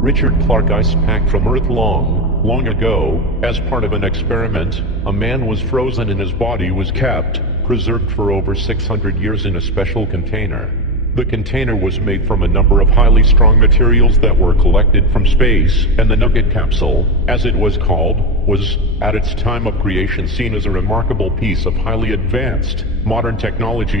Richard Clark ice pack from Earth long ago. As part of an experiment, a man was frozen and his body was kept, preserved for over 600 years in a special container. The container was made from a number of highly strong materials that were collected from space, and the Nugget capsule, as it was called, was, at its time of creation, seen as a remarkable piece of highly advanced, modern technology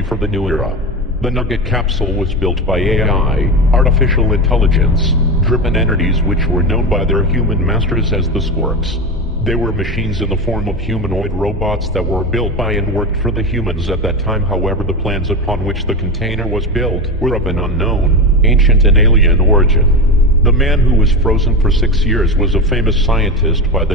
for the new era. The Nugget capsule was built by AI, artificial intelligence, driven entities which were known by their human masters as the Squirks. They were machines in the form of humanoid robots that were built by and worked for the humans at that time. However, the plans upon which the container was built were of an unknown, ancient and alien origin. The man who was frozen for 6 years was a famous scientist by the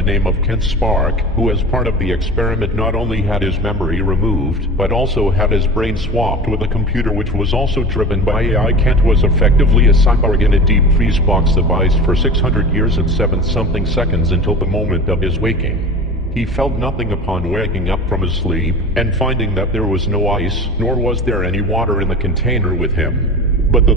name of Kent Spark, who as part of the experiment not only had his memory removed, but also had his brain swapped with a computer which was also driven by AI. Kent was effectively a cyborg in a deep freeze box device for 600 years and 7-something seconds until the moment of his waking. He felt nothing upon waking up from his sleep, and finding that there was no ice, nor was there any water in the container with him. But the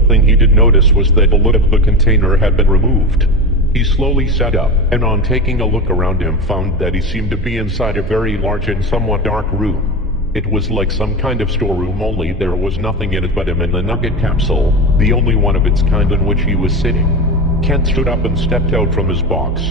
thing he did notice was that the lid of the container had been removed. He slowly sat up, and on taking a look around him found that he seemed to be inside a very large and somewhat dark room. It was like some kind of storeroom, only there was nothing in it but him and the Nugget capsule, the only one of its kind in which he was sitting. Kent stood up and stepped out from his box.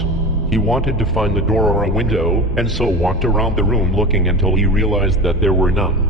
He wanted to find the door or a window, and so walked around the room looking until he realized that there were none.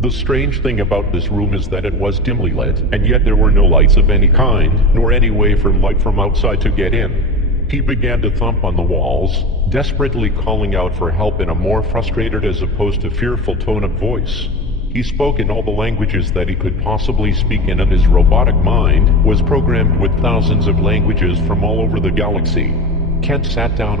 The strange thing about this room is that it was dimly lit, and yet there were no lights of any kind, nor any way for light from outside to get in. He began to thump on the walls, desperately calling out for help in a more frustrated as opposed to fearful tone of voice. He spoke in all the languages that he could possibly speak in, and his robotic mind was programmed with thousands of languages from all over the galaxy. Kent sat down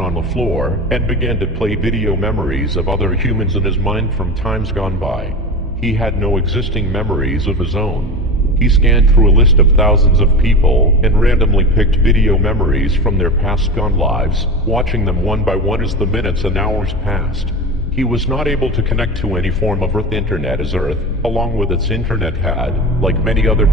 on the floor and began to play video memories of other humans in his mind from times gone by. He had no existing memories of his own. He scanned through a list of thousands of people and randomly picked video memories from their past gone lives, watching them one by one as the minutes and hours passed. He was not able to connect to any form of Earth internet, as Earth, along with its internet, had, like many other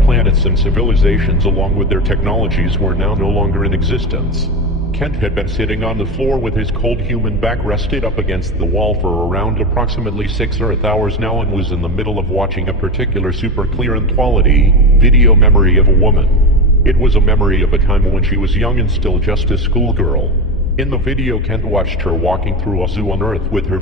planets and civilizations along with their technologies, were now no longer in existence. Kent had been sitting on the floor with his cold human back rested up against the wall for around approximately 6 Earth hours now, and was in the middle of watching a particular super clear and quality video memory of a woman. It was a memory of a time when she was young and still just a schoolgirl. In the video, Kent watched her walking through a zoo on Earth with her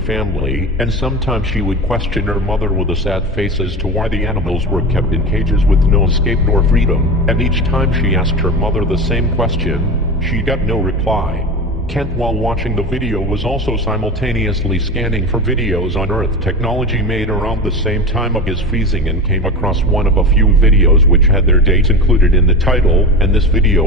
family, and sometimes she would question her mother with a sad face as to why the animals were kept in cages with no escape nor freedom, and each time she asked her mother the same question, she got no reply. Kent, while watching the video, was also simultaneously scanning for videos on Earth technology made around the same time of his freezing, and came across one of a few videos which had their dates included in the title, and this video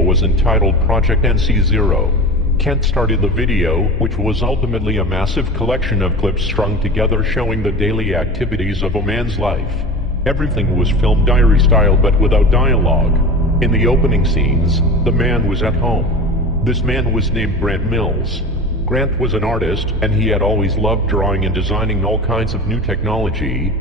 was entitled Project NC0. Kent started the video, which was ultimately a massive collection of clips strung together showing the daily activities of a man's life. Everything was filmed diary style but without dialogue. In the opening scenes, the man was at home. This man was named Grant Mills. Grant was an artist, and he had always loved drawing and designing all kinds of new technology,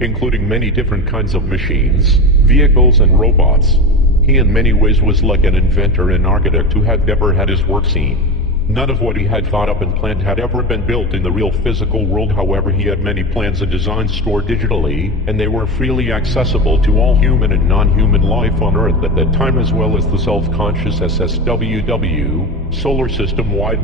including many different kinds of machines, vehicles and robots. He in many ways was like an inventor and architect who had never had his work seen. None of what he had thought up and planned had ever been built in the real physical world. However, he had many plans and designs stored digitally, and they were freely accessible to all human and non-human life on Earth at that time, as well as the self-conscious SSWW, Solar System Wide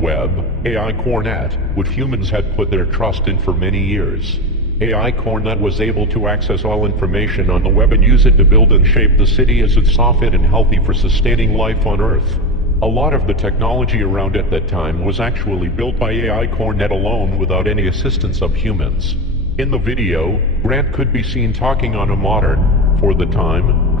Web, AI CoreNet, which humans had put their trust in for many years. AI CoreNet was able to access all information on the web and use it to build and shape the city as it saw fit and healthy for sustaining life on Earth. A lot of the technology around at that time was actually built by AI CoreNet alone without any assistance of humans. In the video, Grant could be seen talking on a modern, for the time,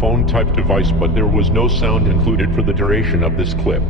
phone-type device, but there was no sound included for the duration of this clip.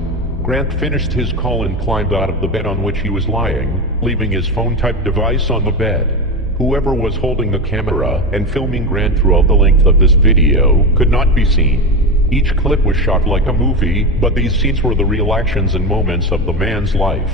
Grant finished his call and climbed out of the bed on which he was lying, leaving his phone-type device on the bed. Whoever was holding the camera and filming Grant throughout the length of this video could not be seen. Each clip was shot like a movie, but these scenes were the real actions and moments of the man's life.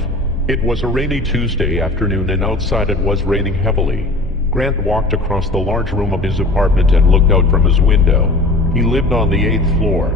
It was a rainy Tuesday afternoon, and outside it was raining heavily. Grant walked across the large room of his apartment and looked out from his window. He lived on the 8th floor.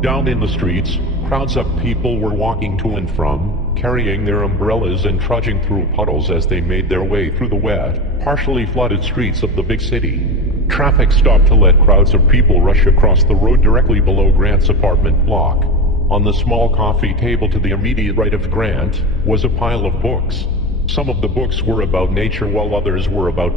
Down in the streets, Crowds of people were walking to and from, carrying their umbrellas and trudging through puddles as they made their way through the wet, partially flooded streets of the big city. Traffic stopped to let crowds of people rush across the road directly below Grant's apartment block. On the small coffee table to the immediate right of Grant was a pile of books. Some of the books were about nature while others were about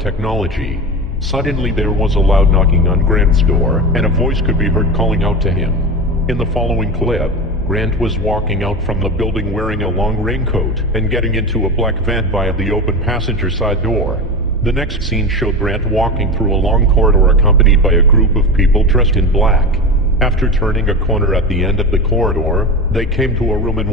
technology. Suddenly there was a loud knocking on Grant's door, and a voice could be heard calling out to him. In the following clip, Grant was walking out from the building wearing a long raincoat and getting into a black van via the open passenger side door. The next scene showed Grant walking through a long corridor accompanied by a group of people dressed in black. After turning a corner at the end of the corridor, they came to a room and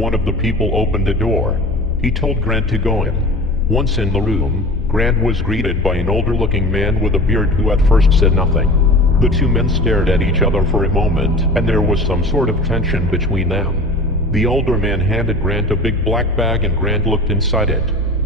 one of the people opened the door. He told Grant to go in. Once in the room, Grant was greeted by an older-looking man with a beard who at first said nothing. The two men stared at each other for a moment, and there was some sort of tension between them. The older man handed Grant a big black bag and Grant looked inside it.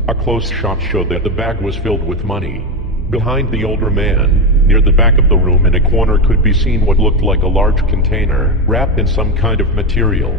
A close shot showed that the bag was filled with money. Behind the older man, near the back of the room in a corner could be seen what looked like a large container, wrapped in some kind of material.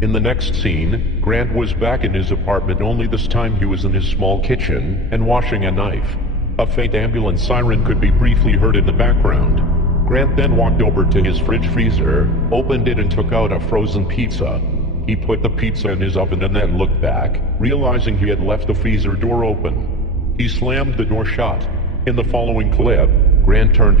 In the next scene, Grant was back in his apartment, only this time he was in his small kitchen, and washing a knife. A faint ambulance siren could be briefly heard in the background. Grant then walked over to his fridge freezer, opened it and took out a frozen pizza. He put the pizza in his oven and then looked back, realizing he had left the freezer door open. He slammed the door shut. In the following clip, Grant turned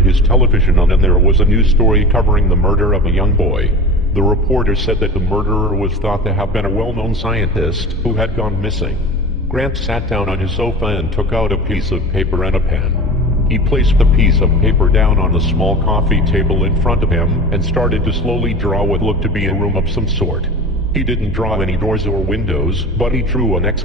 his television on and there was a news story covering the murder of a young boy. The reporter said that the murderer was thought to have been a well-known scientist who had gone missing. Grant sat down on his sofa and took out a piece of paper and a pen. He placed the piece of paper down on the small coffee table in front of him and started to slowly draw what looked to be a room of some sort. He didn't draw any doors or windows, but he drew an X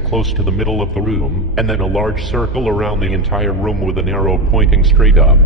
close to the middle of the room, and then a large circle around the entire room with an arrow pointing straight up.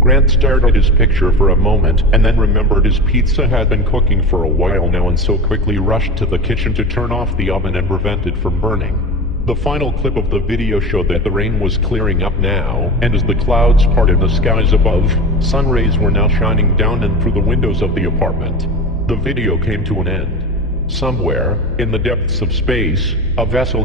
Grant stared at his picture for a moment, and then remembered his pizza had been cooking for a while now and so quickly rushed to the kitchen to turn off the oven and prevent it from burning. The final clip of the video showed that the rain was clearing up now, and as the clouds parted the skies above, sun rays were now shining down and through the windows of the apartment. The video came to an end. Somewhere, in the depths of space, a vessel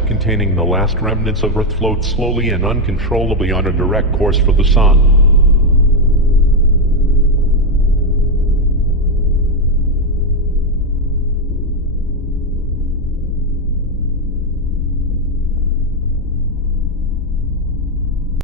containing the last remnants of Earth floats slowly and uncontrollably on a direct course for the sun.